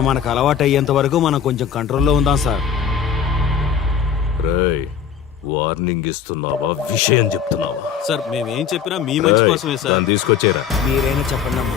ఇతను మనకు అలవాటు అయ్యేంత వరకు మనం కొంచెం కంట్రోల్లో ఉందాం సార్. రేయ్, వార్నింగ్ ఇస్తున్నావా విషయం చెప్తున్నావా? సార్ మేమేం చెప్పినా మీ మంచి కోసమే సార్. దాన్ని తీసుకొచ్చేరా. మీరైనా చెప్పండి అమ్మా.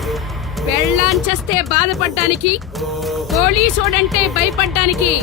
పెళ్ళాంచేస్తే బాధపడ్డానికి, పోలీసోడంటే భయపడ్డానికి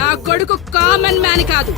నా కొడుకు కామన్ మ్యాన్ కాదు,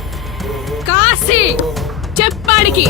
కాశీ చెప్పాడికి.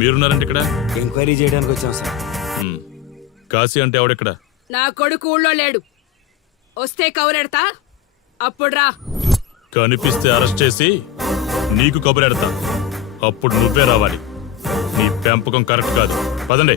మీరున్నారంటే ఇక్కడ ఎంక్వైరీ చేయడానికి వచ్చాం సార్. కాశీ అంటే ఎవడెక్కడ? నా కొడుకు ఊళ్ళో లేడు, వస్తే కౌరెడతా, అప్పుడు రా. కనిపిస్తే అరెస్ట్ చేసి నీకు కబురెడతా, అప్పుడు నువ్వే రావాలి. నీ పెంపకం కరెక్ట్ కాదు. పదండి.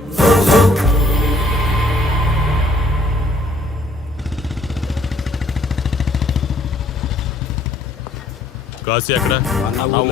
కాశీ అక్కడ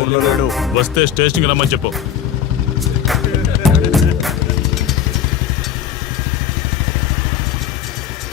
ఊర్లో లేడు. వస్తే స్టేషన్కి రమ్మని చెప్పు.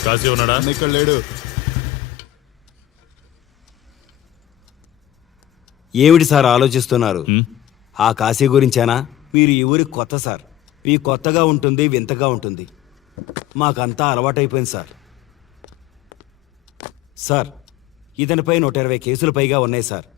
కాశీ ఉన్నాడా? ఇక్కడ లేడు. ఏమిటి సార్ ఆలోచిస్తున్నారు? హ్మ్? ఆ కాశీ గురించేనా? మీరు ఈ ఊరికి కొత్త సార్. మీ కొత్తగా ఉంటుంది, వింతగా ఉంటుంది. మాకంతా అలవాటైపోయింది సార్. సార్, ఇతనిపై 120 కేసులు పైగా ఉన్నాయి సార్.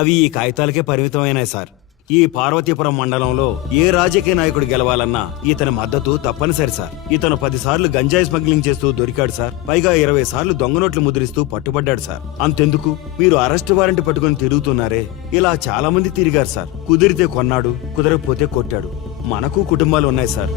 అవి ఈ కాగితాలకే పరిమితమైనాయి సార్. ఈ పార్వతీపురం మండలంలో ఏ రాజకీయ నాయకుడు గెలవాలన్నా ఇతని మద్దతు తప్పనిసరి సార్. ఇతను 10 సార్లు గంజాయి స్మగ్లింగ్ చేస్తూ దొరికాడు సార్. పైగా 20 సార్లు దొంగ నోట్లు ముద్రిస్తూ పట్టుబడ్డాడు సార్. అంతెందుకు, మీరు అరెస్ట్ వారెంట్ పట్టుకుని తిరుగుతున్నారే, ఇలా చాలా మంది తిరిగారు సార్. కుదిరితే కొన్నాడు, కుదరకపోతే కొట్టాడు. మనకు కుటుంబాలు ఉన్నాయి సార్.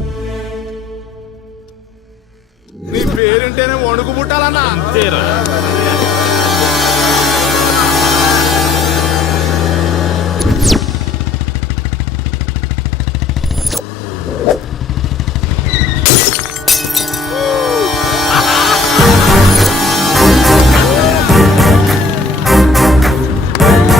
నీ పేరుంటేనే వణుకు పుట్టాలన్నా.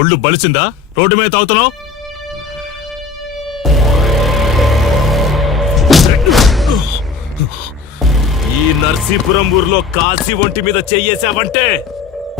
ఒళ్ళు బలిసిందా? రోడ్డు మీద తాగుతున్నావు? ఈ నర్సీపురం ఊర్లో కాశీ ఒంటి మీద చెయ్యేసావంటే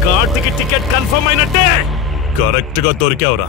కార్డుకి టికెట్ కన్ఫర్మ్ అయినట్టే. కరెక్ట్ గా దొరికావురా.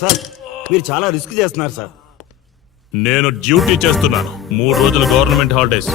సార్, మీరు చాలా రిస్క్ చేస్తున్నారు సార్. నేను డ్యూటీ చేస్తున్నాను. 3 రోజులు గవర్నమెంట్ హాలిడేస్.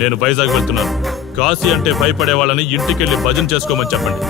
నేను వైజాగ్ వెళ్తున్నాను. కాశీ అంటే భయపడే వాళ్ళని ఇంటికెళ్ళి భజన చేసుకోమని చెప్పండి.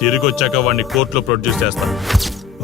తిరిగి వచ్చాక వాడిని కోర్టులో ప్రొడ్యూస్ చేస్తాను.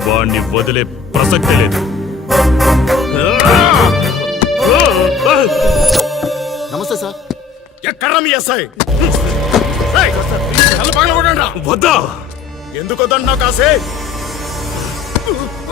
వాడిని వదిలే ప్రసక్తే లేదు. నమస్తే సార్. ఎక్కడ మీ ఎస్ఐ? వద్దా? ఎందుకు వద్దంటున్నావు కాశీ?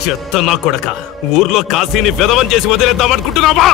చెత్త నా కొడక, ఊర్లో కాశీని విధవం చేసి వదిలేద్దామనుకుంటున్నావా?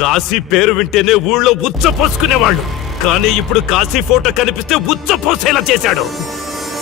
కాశీ పేరు వింటేనే ఊళ్ళో ఉచ్చ పోసుకునేవాళ్ళు, కానీ ఇప్పుడు కాశీ ఫోటో కనిపిస్తే ఉచ్చ పోసేలా చేశాడు.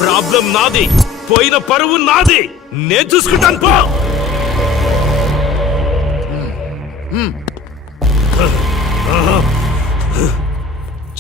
ప్రాబ్లం నాది, పోయిన పరువు నాది. నేను చూసుకుంటాను పో.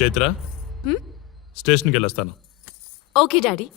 చైత్ర, స్టేషన్కి వెళ్ళొస్తాను. Okay daddy.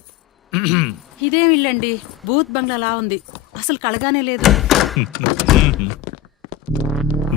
ఇదేం ఇల్లండి, బూత్ బంగ్లాలా ఉంది. అసలు కళగానే లేదు.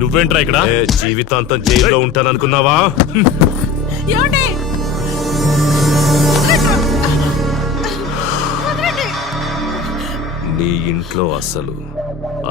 నువ్వేంట్రా ఇక్కడ? జీవితాంతం జైల్లో ఉంటాననుకున్నావా? నీ ఇంట్లో అసలు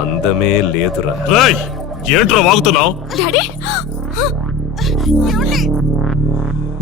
అందమే లేదురా. ఏంట్రా వాగుతున్నావు? డాడీ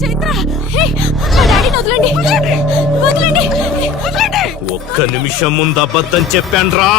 చైత్ర, డాడీ వదలండి, వదలండి. ఒక్క నిమిషం ముందు అబద్ధం చెప్పాన్రా.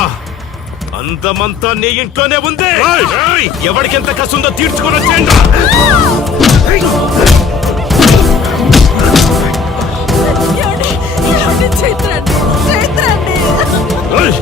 అందమంతా నీ ఇంట్లోనే ఉంది. ఏయ్! ఎవరికెంత కసుందో తీర్చుకొని వచ్చేయండ్రా. ఏయ్!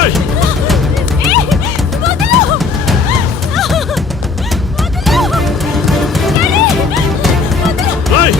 ఏయ్! ఏయ్!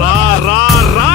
రా, రా, రా.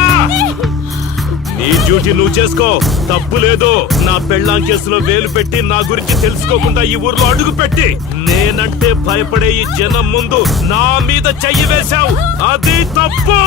నీ డ్యూటీ నువ్వు చేసుకో, తప్పు లేదు. నా పెళ్ళాం కేసులో వేలు పెట్టి నా గురించి తెలుసుకోకుండా ఈ ఊర్లో అడుగు పెట్టి నేనంటే భయపడే ఈ జనం ముందు నా మీద చెయ్యి వేశావు, అది తప్పు.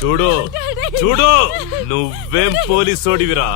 చూడు చూడు, నువ్వేం పోలీసోడివిరా.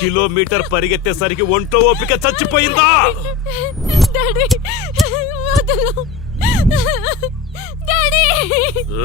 కిలోమీటర్ పరిగెత్తేసరికి ఒంట్లో ఓపిక చచ్చిపోయిందా?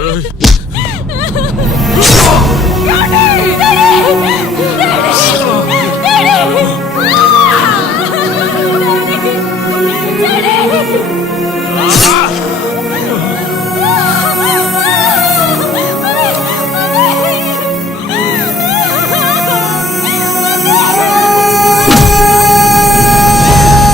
ఏయ్!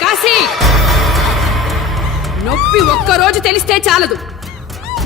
కాశీ, నొప్పి ఒక్క రోజు తెలిస్తే చాలదు.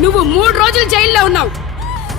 నువ్వు 3 రోజులు జైల్లో ఉన్నావు.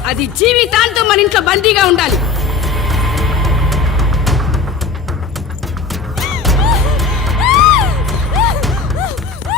అది జీవితాంతం మన ఇంట్లో బందీగా ఉండాలి.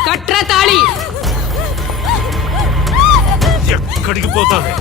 కట్రా తాళి. ఎక్కడికి పోతావే?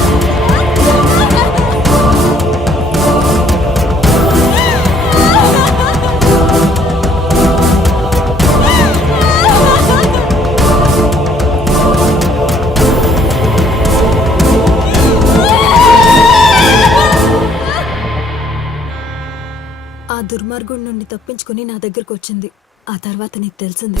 ఆ దుర్మార్గుడి నుండి తప్పించుకుని నా దగ్గరకు వచ్చింది. ఆ తర్వాత నీకు తెలిసింది.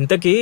ఇంతకీ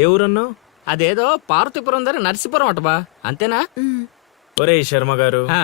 ఏ ఊరన్నావు? అదేదో పార్వతీపురం దగ్గర నరసీపురం అటబా, అంతేనా? ఒరే శర్మ గారు, ఆ.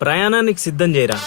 ప్రయాణానికి సిద్ధం చేయరా.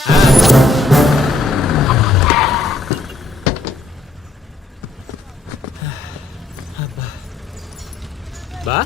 బా,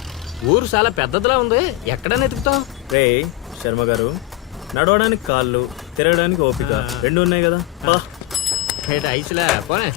ఊరు చాలా పెద్దదిలా ఉంది. ఎక్కడ ఎతుకుతావు? రే శర్మ గారు, నడవడానికి కాళ్ళు, తిరగడానికి ఓపిక రెండు ఉన్నాయి కదా. పద. ఐసులా పోనే.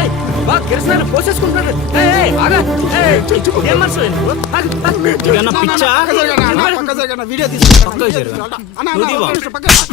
ఏయ్, బా కిరసనాయలు పోసేసుకుంటున్నాడు. ఏయ్, ఏయ్, ఆగు. ఏయ్, ఏం మనసు నువ్వు? ఆగు, ఆగు. ఇదన్నా పిచ్చా? వీడియో తీసి పక్కకు జరుగు. నువ్వు తీవా?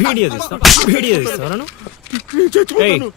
వీడియో తీస్తా, వీడియో తీస్తాను.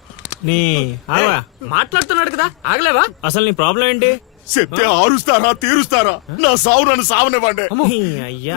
నీ ఆగా మాట్లాడుతున్నాడు కదా, ఆగలేవా? అసలు నీ ప్రాబ్లం ఏంటి? చెప్తే ఆరుస్తారా తీరుస్తారా? నా సావు నన్ను సావనివ్వండి. నీ అయ్యా,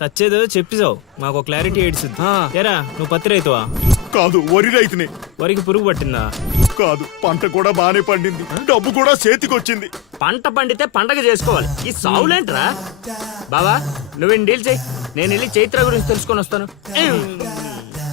చచ్చేదో చెప్పిసావు, మాకు క్లారిటీ ఏడ్చింది. ఏరా, నువ్వు పత్తి రైతువా? కాదు, వరి రైతుని. వరికి పురుగు పట్టిందా? కాదు, పంట కూడా బానే పండింది, డబ్బు కూడా చేతికొచ్చింది. పంట పండితే పండగ చేసుకోవాలి. ఈ సావులేంట్రా? బావా, నువ్వు డీల్ చేయి, నేను వెళ్ళి చైత్ర గురించి తెలుసుకొని వస్తాను.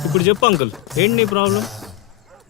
ఇప్పుడు చెప్పు అంకుల్, ఏంటి నీ ప్రాబ్లం?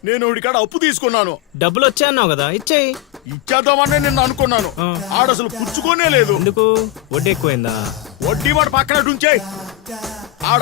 నేను ఇడికాడ అప్పు తీసుకున్నాను. డబ్బులు వచ్చాయన్నావు కదా, ఇచ్చేయి. ఇచ్చేద్దామని నేను అనుకున్నాను. ఆడసలు పుచ్చుకోనే లేదు. ఎందుకు? వడ్డీ ఎక్కువైందా? వడ్డీ వాడు పక్కన ఉంచే. ఆడ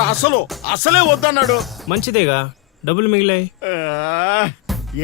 అసలే వద్దన్నాడు. మంచిదేగా, డబ్బులు మిగిలాయి.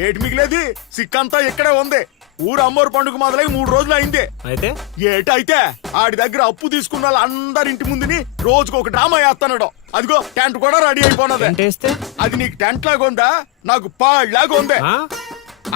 ఏటి మిగిలేది? సిక్కంతా ఇక్కడే ఉంది. ఊరు అమ్మోరు పండుగ మొదలై 3 రోజులు అయింది. అయితే ఏటైతే ఆడి దగ్గర అప్పు తీసుకున్న వాళ్ళు అందరి ఇంటి ముందుని రోజుకు ఒక డ్రామా వేస్తున్నాడు. అదిగో టెంట్ కూడా రెడీ అయిపోయినది. టేస్తే అది నీకు టెంట్ లాగా ఉందా, నాకు పాళ్ళలాగా ఉంది.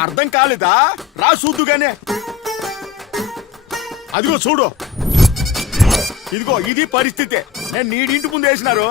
అర్థం కాలేదా? రా చూద్దుగానే. అదిగో చూడు, ఇదిగో ఇది పరిస్థితి. నేను నీడింటి ముందు వేసినారు,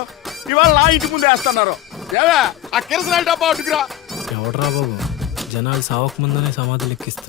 ఇవాళ నా ఇంటి ముందు వేస్తున్నారు. ఏవే ఆ కిరసనాలు డబ్బా అటుకురా. ఎవడరా బాబు జనాలు సావక ముందనే సమాధులు ఎక్కిస్తున్నాడు.